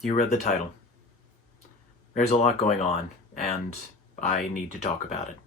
You read the title. There's a lot going on, and I need to talk about it.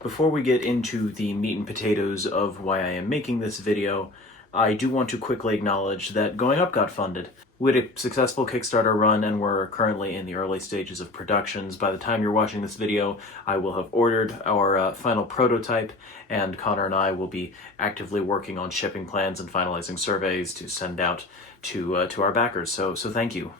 Before we get into the meat and potatoes of why I am making this video, I do want to quickly acknowledge that Going Up got funded. We had a successful Kickstarter run and we're currently in the early stages of productions. By the time you're watching this video, I will have ordered our final prototype, and Connor and I will be actively working on shipping plans and finalizing surveys to send out to our backers. So thank you.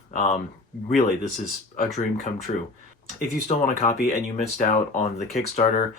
Really, this is a dream come true. If you still want a copy and you missed out on the Kickstarter,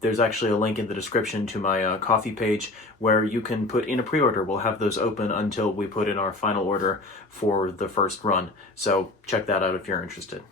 there's actually a link in the description to my Ko-fi page where you can put in a pre-order. We'll have those open until we put in our final order for the first run. So check that out if you're interested.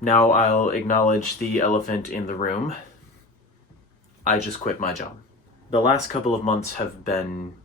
Now I'll acknowledge the elephant in the room. I just quit my job. The last couple of months have been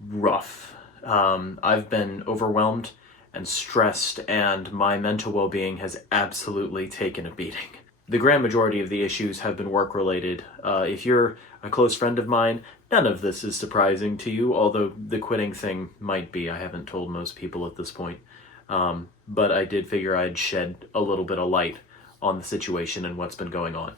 rough. I've been overwhelmed and stressed, and my mental well-being has absolutely taken a beating. The grand majority of the issues have been work-related. If you're a close friend of mine, none of this is surprising to you, although the quitting thing might be. I haven't told most people at this point. But I did figure I'd shed a little bit of light on the situation and what's been going on.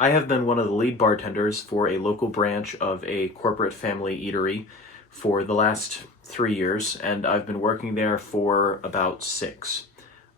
I have been one of the lead bartenders for a local branch of a corporate family eatery for the last 3 years, and I've been working there for about 6.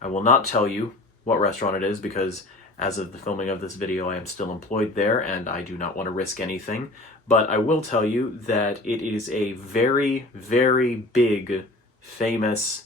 I will not tell you what restaurant it is because as of the filming of this video I am still employed there and I do not want to risk anything, but I will tell you that it is a very, very big, famous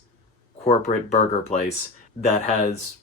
corporate burger place that has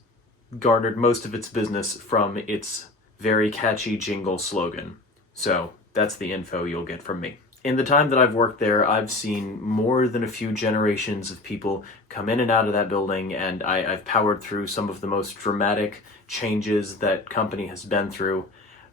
garnered most of its business from its very catchy jingle slogan. So that's the info you'll get from me. In the time that I've worked there, I've seen more than a few generations of people come in and out of that building, and I've powered through some of the most dramatic changes that company has been through.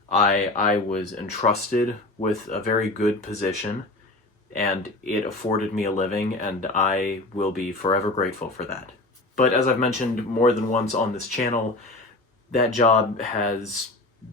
I was entrusted with a very good position, and it afforded me a living, and I will be forever grateful for that. But as I've mentioned more than once on this channel, that job has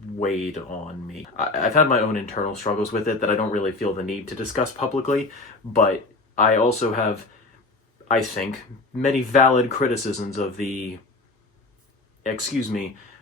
weighed on me. I've had my own internal struggles with it that I don't really feel the need to discuss publicly, but I also have, I think, many valid criticisms of the,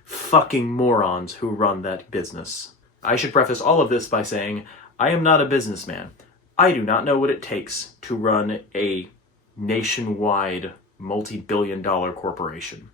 fucking morons who run that business. I should preface all of this by saying, I am not a businessman. I do not know what it takes to run a nationwide multi-billion-dollar corporation.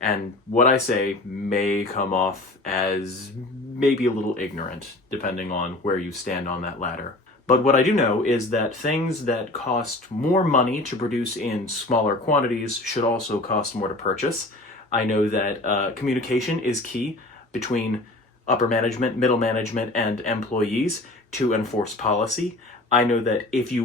And what I say may come off as maybe a little ignorant, depending on where you stand on that ladder. But what I do know is that things that cost more money to produce in smaller quantities should also cost more to purchase. I know that communication is key between upper management, middle management, and employees to enforce policy. I know that if you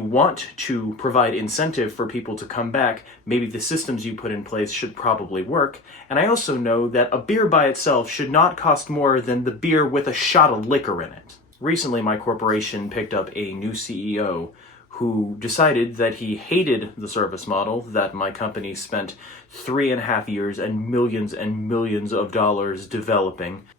want to provide incentive for people to come back, maybe the systems you put in place should probably work. And I also know that a beer by itself should not cost more than the beer with a shot of liquor in it. Recently, my corporation picked up a new CEO who decided that he hated the service model that my company spent 3.5 years and millions of dollars developing.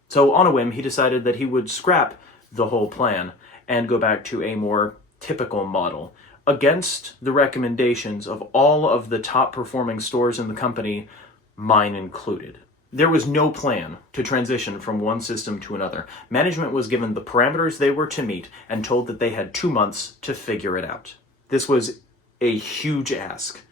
So on a whim, he decided that he would scrap the whole plan and go back to a more typical model, against the recommendations of all of the top performing stores in the company, mine included. There was no plan to transition from one system to another. Management was given the parameters they were to meet and told that they had 2 months to figure it out. This was a huge ask.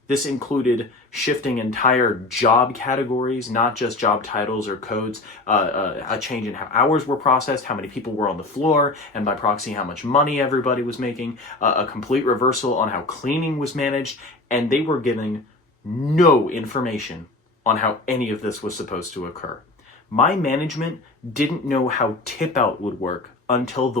This included shifting entire job categories, not just job titles or codes, a change in how hours were processed, how many people were on the floor, and by proxy how much money everybody was making, a complete reversal on how cleaning was managed, and they were giving no information on how any of this was supposed to occur. My management didn't know how tip out would work until the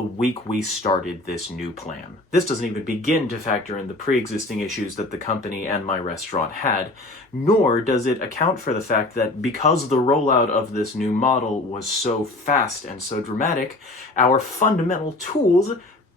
week we started this new plan. This doesn't even begin to factor in the pre-existing issues that the company and my restaurant had, nor does it account for the fact that because the rollout of this new model was so fast and so dramatic, our fundamental tools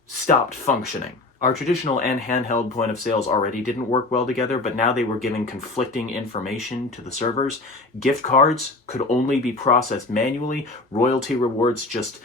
stopped functioning. Our traditional and handheld point of sales already didn't work well together, but now they were giving conflicting information to the servers. Gift cards could only be processed manually. Royalty rewards just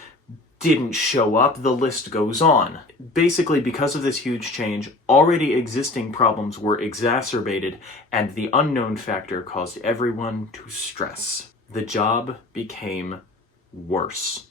didn't show up, the list goes on. Basically, because of this huge change, already existing problems were exacerbated, and the unknown factor caused everyone to stress. The job became worse.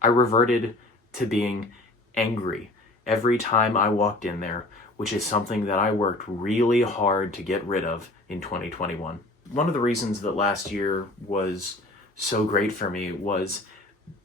I reverted to being angry every time I walked in there, which is something that I worked really hard to get rid of in 2021. One of the reasons that last year was so great for me was,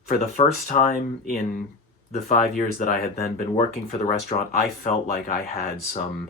for the first time in the 5 years that I had then been working for the restaurant, I felt like I had some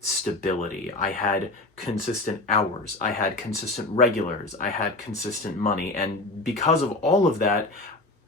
stability. I had consistent hours. I had consistent regulars. I had consistent money. And because of all of that,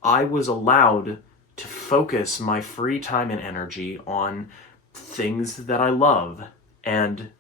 I was allowed to focus my free time and energy on things that I love. And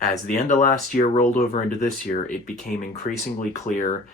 as the end of last year rolled over into this year, it became increasingly clear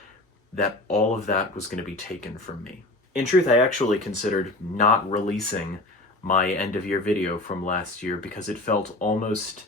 that all of that was going to be taken from me. In truth, I actually considered not releasing my end of year video from last year because it felt almost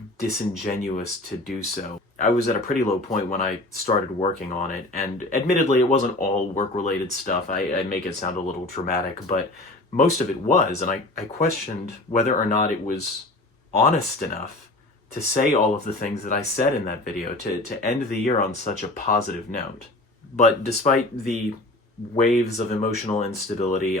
disingenuous to do so. I was at a pretty low point when I started working on it, and admittedly it wasn't all work-related stuff. I make it sound a little dramatic, but most of it was, and I questioned whether or not it was honest enough to say all of the things that I said in that video, to end the year on such a positive note. But despite the waves of emotional instability,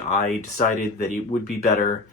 I decided that it would be better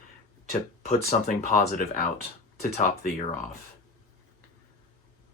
to put something positive out to top the year off.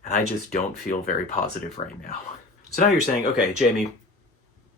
And I just don't feel very positive right now. So now you're saying, okay, Jamie,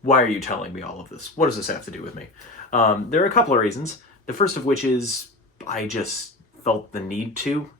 why are you telling me all of this? What does this have to do with me? There are a couple of reasons. The first of which is I just felt the need to.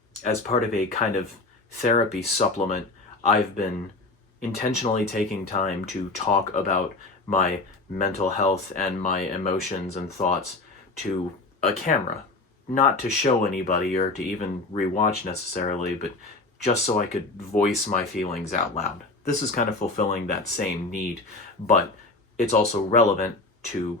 As part of a kind of therapy supplement, I've been intentionally taking time to talk about my mental health and my emotions and thoughts to a camera. Not to show anybody or to even rewatch necessarily, but just so I could voice my feelings out loud. This is kind of fulfilling that same need, but it's also relevant to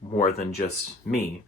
more than just me.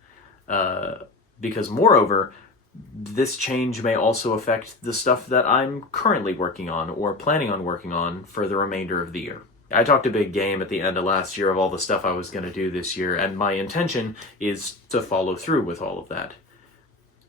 Because moreover, this change may also affect the stuff that I'm currently working on or planning on working on for the remainder of the year. I talked a big game at the end of last year of all the stuff I was going to do this year, and my intention is to follow through with all of that.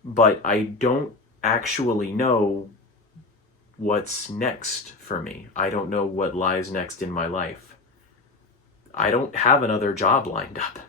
But I don't actually know what's next for me. I don't know what lies next in my life. I don't have another job lined up.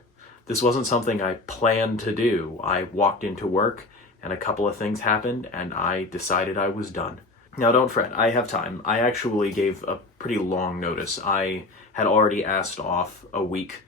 This wasn't something I planned to do. I walked into work, and a couple of things happened, and I decided I was done. Now, don't fret, I have time. I actually gave a pretty long notice. I had already asked off a week,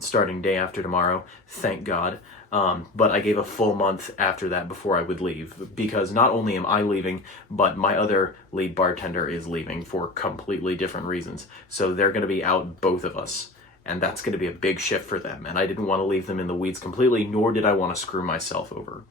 starting day after tomorrow, thank God. But I gave a full month after that before I would leave, because not only am I leaving, but my other lead bartender is leaving for completely different reasons. So they're going to be out, both of us. And that's going to be a big shift for them. And I didn't want to leave them in the weeds completely, nor did I want to screw myself over.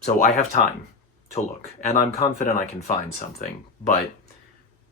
So I have time to look, and I'm confident I can find something, but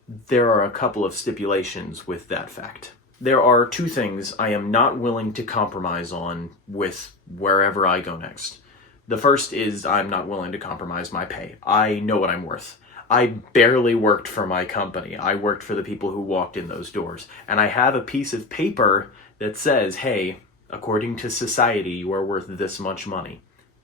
there are a couple of stipulations with that fact. There are two things I am not willing to compromise on with wherever I go next. The first is I'm not willing to compromise my pay. I know what I'm worth. I barely worked for my company. I worked for the people who walked in those doors. And I have a piece of paper that says, hey, according to society, you are worth this much money.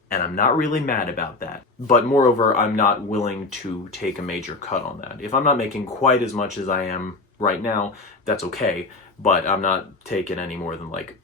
And I'm not really mad about that. But moreover, I'm not willing to take a major cut on that. If I'm not making quite as much as I am right now, that's okay. But I'm not taking any more than like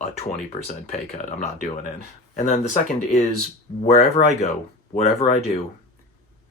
a 20% pay cut. I'm not doing it. And then the second is, wherever I go, whatever I do,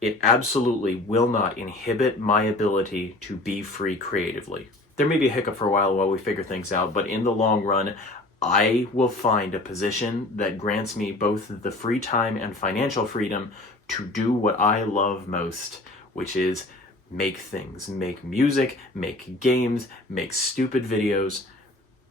it absolutely will not inhibit my ability to be free creatively. There may be a hiccup for a while we figure things out, but in the long run, I will find a position that grants me both the free time and financial freedom to do what I love most, which is make things, make music, make games, make stupid videos,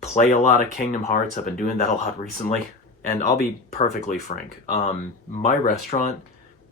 play a lot of Kingdom Hearts. I've been doing that a lot recently. And I'll be perfectly frank, my restaurant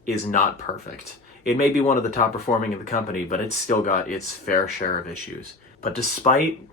is not perfect. It may be one of the top performing in the company, but it's still got its fair share of issues. But despite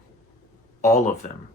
all of them,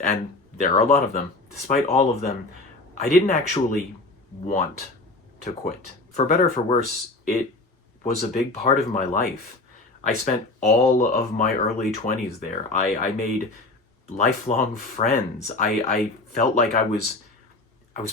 and there are a lot of them, despite all of them, I didn't actually want to quit. For better or for worse, it was a big part of my life. I spent all of my early 20s there. I made lifelong friends. I felt like I was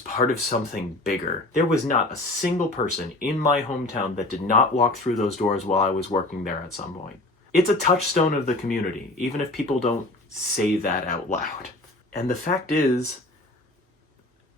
part of something bigger. There was not a single person in my hometown that did not walk through those doors while I was working there at some point. It's a touchstone of the community, even if people don't say that out loud. And the fact is,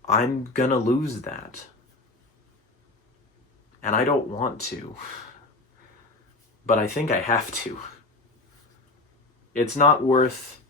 I'm gonna lose that. And I don't want to. But I think I have to. It's not worth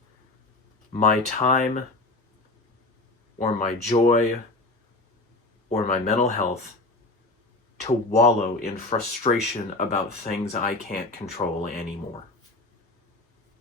my time or my joy or my mental health to wallow in frustration about things I can't control anymore.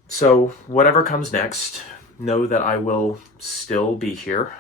So whatever comes next, know that I will still be here.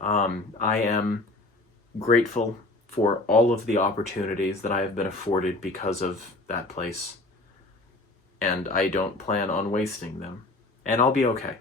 I am grateful for all of the opportunities that I have been afforded because of that place, and I don't plan on wasting them, and I'll be okay.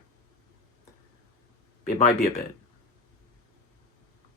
It might be a bit,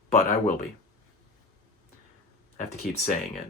but I will be. I have to keep saying it.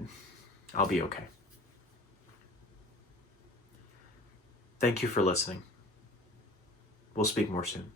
I'll be okay. Thank you for listening. We'll speak more soon.